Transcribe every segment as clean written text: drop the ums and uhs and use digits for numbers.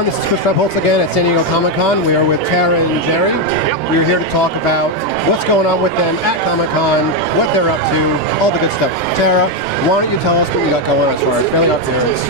everyone, this is Rebholz again at San Diego Comic-Con. We are with Tara and Jerry. Yep. We're here to talk about what's going on with them at Comic-Con, what they're up to, all the good stuff. Tara, why don't you tell us what you got going on as far as Fairly OddParents?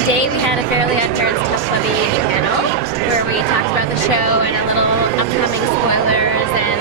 Today we had a Fairly OddParents Puppy panel where we talked about the show and a little upcoming spoilers, and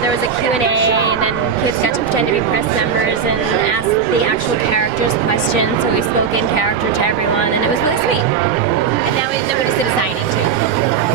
there was a Q&A, and then kids got to pretend to be press members and ask the actual characters questions, so we spoke in character to everyone, and it was really sweet. And now we just did a signing too.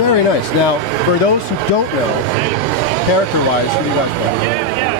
Very nice. Now, for those who don't know, character-wise, who do you guys play?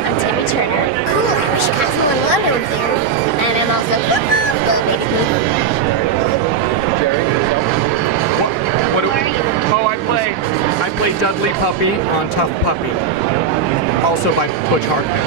I'm Timmy Turner. Cool, we should have someone love over there. And I'm also Jerry, yourself? What are you? Oh, I play Dudley Puppy on T.U.F.F. Puppy, also by Butch Hartman.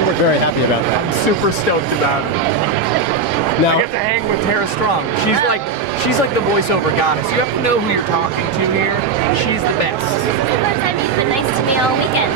You were very happy about that. I'm super stoked about it. Now, I get to hang with Tara Strong. She's like the voiceover goddess. You have to know who you're talking to here. She's the best. This is the first time you've been nice to me all weekend.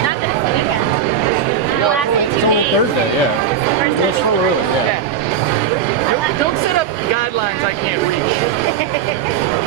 Not that it's the weekend. The last 2 it's only days. Thursday, yeah. It's the first It's time so you've early, yeah. Don't set up guidelines I can't reach.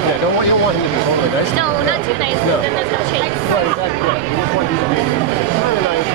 Yeah, you don't want him to be totally nice. No, not too nice, No. then there's no change. Right, exactly, yeah. You just want you to be kind of nice,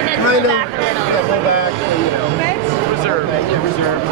And then kind pull of, back a little. yeah, pull back, and, Reserve. yeah, reserve.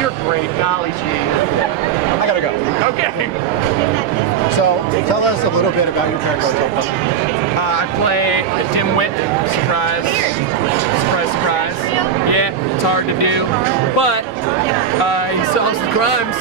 You're great, golly gee. I gotta go. Okay. So, tell us a little bit about your character on T.U.F.F. I play a dimwit. Surprise. Surprise, surprise. Yeah, it's hard to do. But he solves the crimes.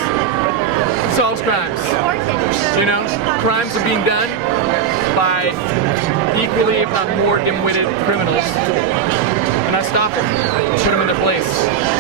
He solves crimes. Crimes are being done by equally, if not more, dim-witted criminals. And I stop them. Put them in their place.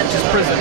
Which is prison.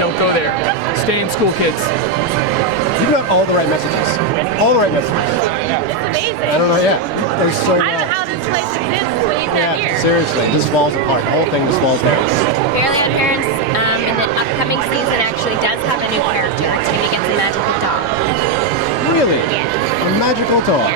Don't go there. Stay in school, kids. You've got all the right messages. All the right messages. It's amazing. I don't know, yeah. They're so I don't know how this place exists when you're not here. seriously. This falls apart. The whole thing just falls down. Fairly OddParents in the upcoming season actually does have a new character. Timmy gets a magical dog. Really? Yeah. A magical dog.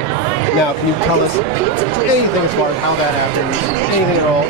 Now, can you tell us anything as far as how that happens? Anything at all?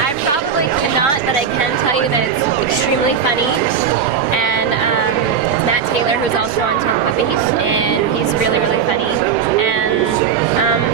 I probably cannot, but I can tell you that it's extremely funny. And Matt Taylor, who's also on T.U.F.F. Puppy, and he's really, really funny. And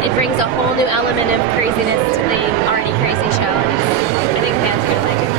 it brings a whole new element of craziness to the already crazy show. I think fans are gonna like it.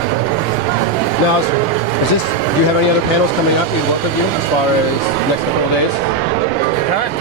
Now, do you have any other panels coming up you work with you as far as the next couple of days? Huh?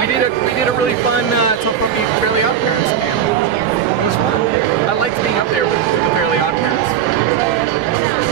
We did a really fun T.U.F.F. Puppy Fairly OddParents panel. It was fun. I liked being up there with the Fairly OddParents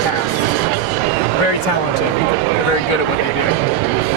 cast. Very talented. Very good at what they do.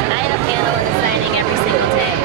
I have a panel and a signing every single day.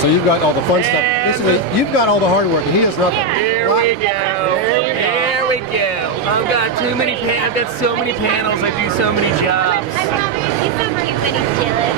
So you've got all the fun stuff. Basically, you've got all the hard work, and he does nothing. Here we go. Here we go. I've got too many I've got so many panels. I do so many jobs. I'm having a piece of cute that he's jealous.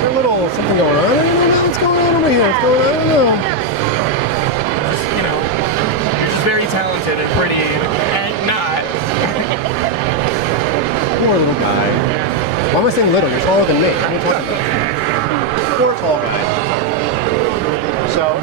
There's a little something going on. I don't know what's going on over here. What's going on? I don't know. Just, you're just very talented and pretty and not. Poor little guy. Why am I saying little? You're taller than me. You're taller than me. Poor tall guy. So,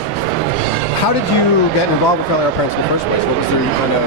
how did you get involved with Fairly OddParents in the first place? What was the kind of,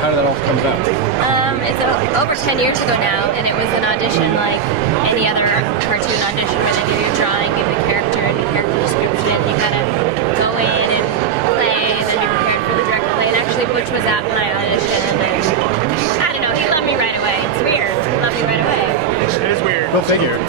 how did that all come about? It's over 10 years ago now, and it was an audition like any other cartoon audition where they give you a drawing, give you a character, and a character description. You gotta go in and play, and then you're prepared for the direct play. And actually, Butch was at my audition, and I don't know, he loved me right away. It's weird. He loved me right away. It is weird. Go figure.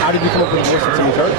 How did you come up with the voice of Timmy Turner?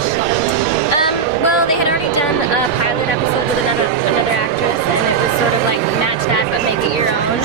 Well, they had already done a pilot episode with another actress, and it was sort of like match that but make it your own.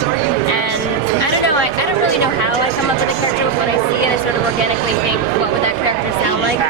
And I don't know, I don't really know how I come up with a character with what I see, and I sort of organically think, what would that character sound like?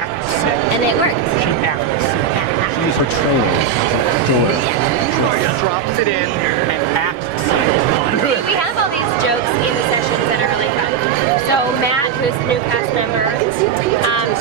And it worked. She acts. She used her training. Drops it in and acts. We have all these jokes in the sessions that are really fun. So Matt, who's the new cast member,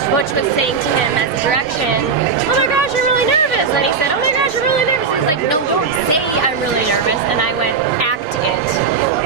Butch was saying to him as a direction, oh my gosh, I'm really nervous. And he said, oh my gosh, I'm really nervous. He's like, no, don't say I'm really nervous. And I went, act it.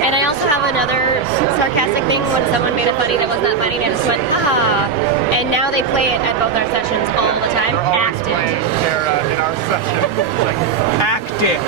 And I also have another sarcastic thing when someone made a funny that was not funny, and I just went, ah. And now they play it at both our sessions all the time. They're always Act playing it. Tara in our session. Like, act it.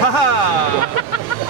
Ha ha.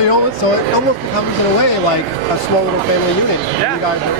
so it almost becomes in a way like a small little family unit. Yeah. You guys are,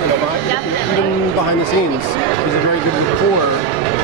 even behind the scenes, there's a very good rapport,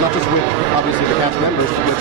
not just with obviously the cast members, but with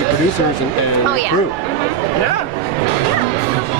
the producers and crew. Yeah.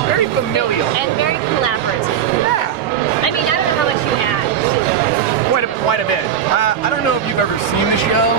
Very familial. And very collaborative. Yeah. I mean, I don't know how much you add. Quite a bit. I don't know if you've ever seen the show,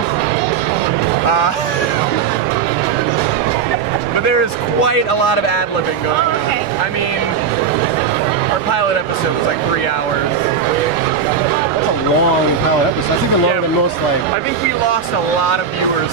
but there is quite a lot of ad-libbing going on. Oh, okay. I mean, our pilot episode was like 3 hours. That's a long pilot episode. I think longer than most, like... I think we lost a lot of viewers.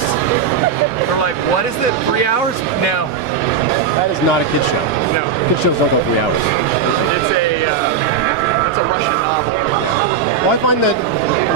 They're like, what is it, 3 hours? No. That is not a kid show. No. Kid shows don't go 3 hours. It's a Russian novel. Well, I find that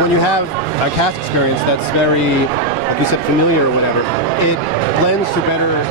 when you have a cast experience that's very, like you said, familiar or whatever, it lends to better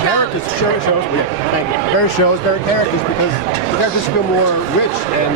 characters, better characters, because the characters feel more rich and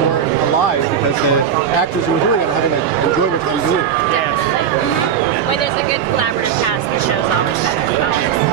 more alive because the actors who are doing it are having an enjoyable time doing it. When there's a good collaborative cast, the show's always better.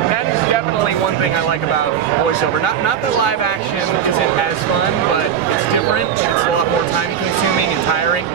That is definitely one thing I like about voiceover. Not that live action isn't as fun, but it's different. It's a lot more time consuming and tiring.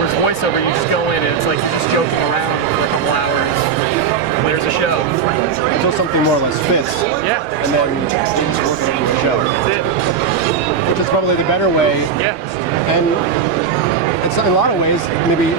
Whereas voiceover, you just go in and it's like you're just joking around for a couple hours. There's a show. Until something more or less fits. Yeah. And then you just work it into the show. That's it. Which is probably the better way. Yeah. And it's in a lot of ways, maybe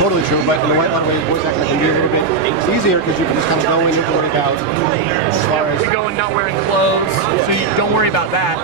totally true, but in a lot of ways, voice acting can be a little bit easier because you can just kind of go in and worry about as far as... You go in not wearing clothes, so you don't worry about that.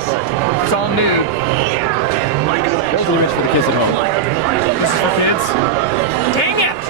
It's all nude. There's an image for the kids at home. This is for kids? Dang it!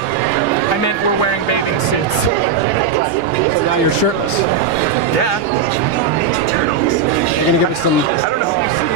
I meant we're wearing bathing suits. So now you're shirtless. Yeah. You're going to give us some... I don't know if you've seen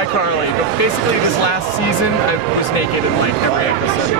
iCarly, but basically this last season I was naked in like every episode.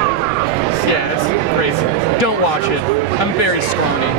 Yeah, it's crazy. Don't watch it. I'm very scrawny.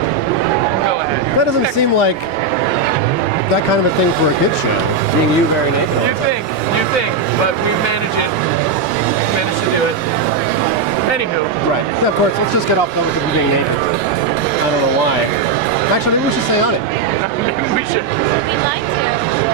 Go ahead. That doesn't seem like that kind of a thing for a kid show, being you very naked. You think, but we manage it. Managed to do it. Anywho. Right. So of course, let's just get off topic of you being naked. I don't know why. Actually, maybe we should stay on it. Maybe we should. We'd like to.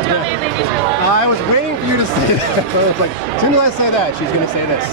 Do you want me to maybe show up? I was waiting for you to say that. I was like, as soon as I say that, she's going to say this.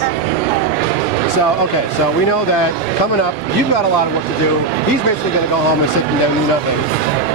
So, okay, so we know that coming up, you've got a lot of work to do. He's basically going to go home and sit and do nothing.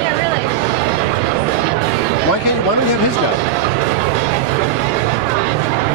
Yeah, really. Why don't you have his job?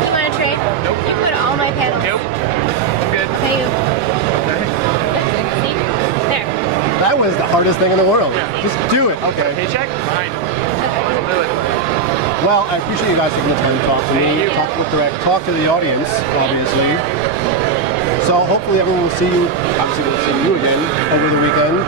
You want to trade? Nope. You put all my panels. Nope. I'm good. Hey, you. See? There. That was the hardest thing in the world. Yeah. Just do it. Okay. Paycheck? Fine. We'll do it. Well, I appreciate you guys taking the time to talk to me, talk to FlickDirect, talk to the audience, obviously. So hopefully everyone will see you, obviously we'll see you again over the weekend.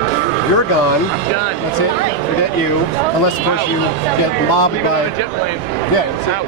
You're gone. I'm done. That's it. Forget you. Unless, of course, you get mobbed Leave it by... on a jet plane. Yeah, it's Out.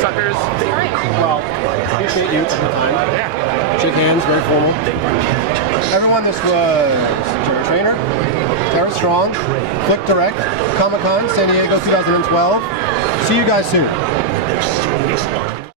Suckers. Well, appreciate you every time. Yeah. Shake hands, very formal. Everyone, this was Jerry Trainor, Tara Strong, FlickDirect, Comic-Con, San Diego 2012. See you guys soon.